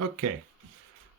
Okay,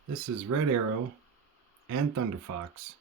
this is Red Arrow and Thunder Fox.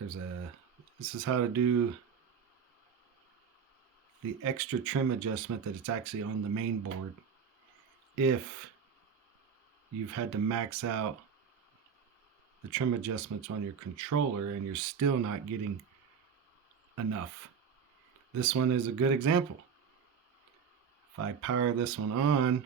This is how to do the extra trim adjustment that it's actually on the main board if you've had to max out the trim adjustments on your controller and you're still not getting enough. This one is a good example. If I power this one on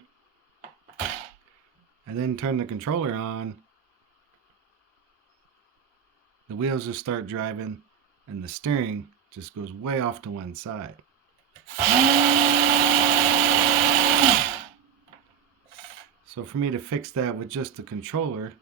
and then turn the controller on, the wheels just start driving and the steering just goes way off to one side. So for me to fix that with just the controller,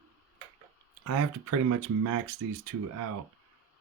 I have to pretty much max these two out.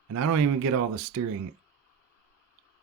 And I don't even get all the steering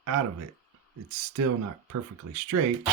out of it. It's still not perfectly straight.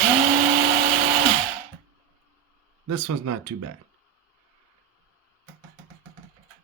This one's not too bad.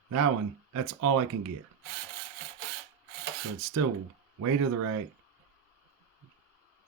That one, that's all I can get. So it's still way to the right.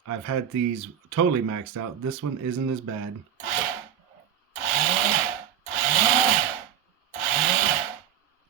I've had these totally maxed out. This one isn't as bad.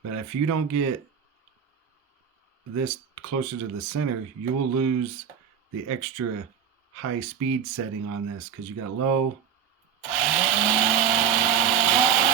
But if you don't get this closer to the center, you will lose the extra high speed setting on this because you got low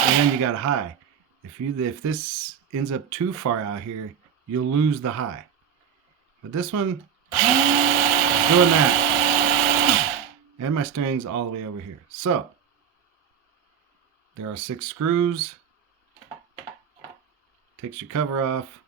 and you got high. If this ends up too far out here, you'll lose the high. But this one is doing that. And my steering's all the way over here. So there are 6 screws. Takes your cover off.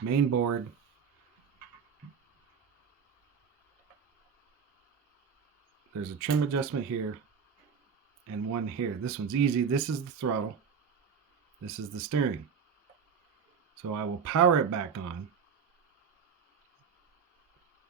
Main board. There's a trim adjustment here and one here. This one's easy. This is the throttle. This is the steering. So I will power it back on.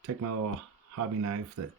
Take my little hobby knife that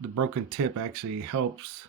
the broken tip actually helps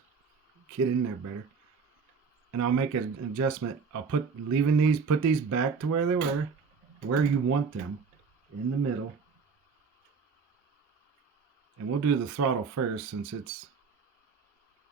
get in there better. And I'll make an adjustment. I'll put these back to where they were, where you want them, in the middle. And we'll do the throttle first since it's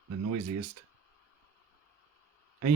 the noisiest. And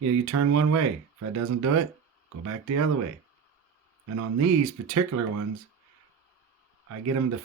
you turn one way. If that doesn't do it, go back the other way. And on these particular ones, I get them to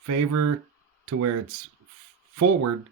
favor to where it's forward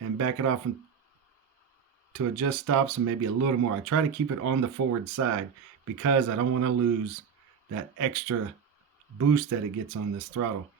and back it off and to adjust stops and maybe a little more. I try to keep it on the forward side because I don't want to lose that extra boost that it gets on this throttle.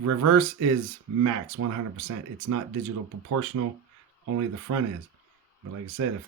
Reverse is max 100%. It's not digital proportional, only the front is. But like I said,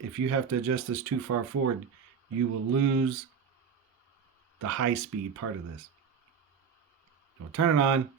if you have to adjust this too far forward, you will lose the high speed part of this. So we'll turn it on.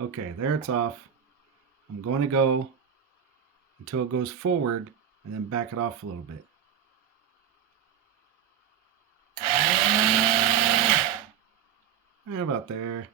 Okay, there it's off. I'm going to go until it goes forward and then back it off a little bit. Right about there.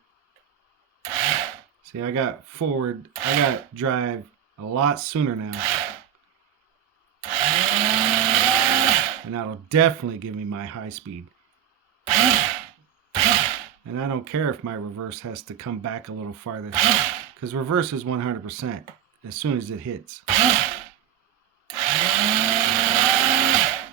See, I got drive a lot sooner now. And that'll definitely give me my high speed. And I don't care if my reverse has to come back a little farther, because reverse is 100% as soon as it hits.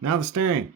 Now the steering.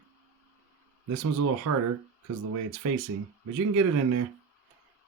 This one's a little harder because of the way it's facing, but you can get it in there.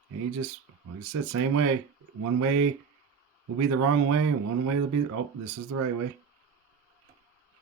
And you just, like I said, same way. One way will be the wrong way, and one way will be, oh, this is the right way.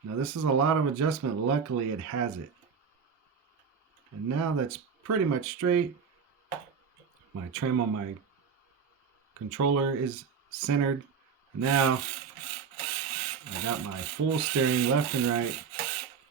Now this is a lot of adjustment. Luckily it has it. And now that's pretty much straight. My trim on my controller is centered. Now I got my full steering left and right.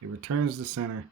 It returns to center.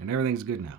And everything's good now.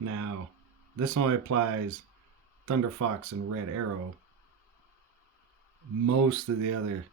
Now, this only applies Thunder Fox and Red Arrow. Most of the other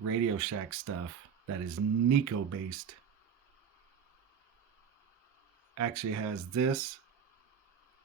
Radio Shack stuff that is Nico based actually has this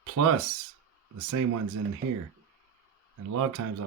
plus the same ones in here. And a lot of times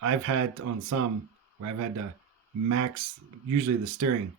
I've had on some where I've had to max, usually the steering,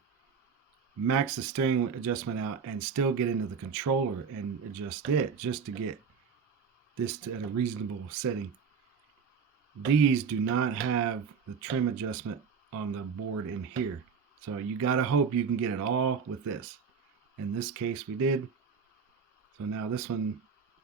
max the steering adjustment out and still get into the controller and adjust it just to get this at a reasonable setting. These do not have the trim adjustment on the board in here. So you got to hope you can get it all with this. In this case, we did. So now this one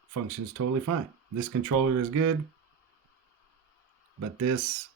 functions totally fine. This controller is good, but this,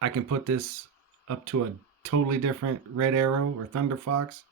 I can put this up to a totally different Red Arrow or Thunder Fox,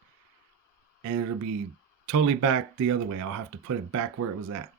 and it'll be totally back the other way. I'll have to put it back where it was at.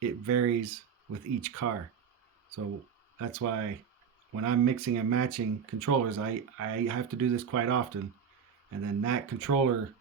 It varies with each car. So that's why when I'm mixing and matching controllers, I have to do this quite often. And then that controller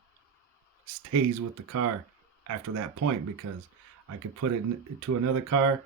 stays with the car after that point, because I could put it to another car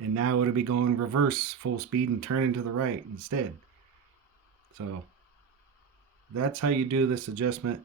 and now it'll be going reverse full speed and turning to the right instead. So that's how you do this adjustment.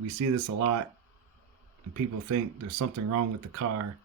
We see this a lot, and people think there's something wrong with the car.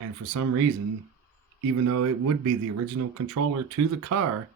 And for some reason, even though it would be the original controller to the car,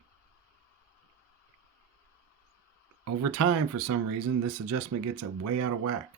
over time, for some reason, this adjustment gets way out of whack.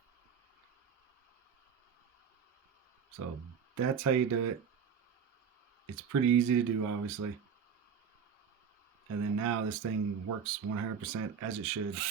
So that's how you do it. It's pretty easy to do, obviously. And then now this thing works 100% as it should. So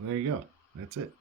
there you go. That's it.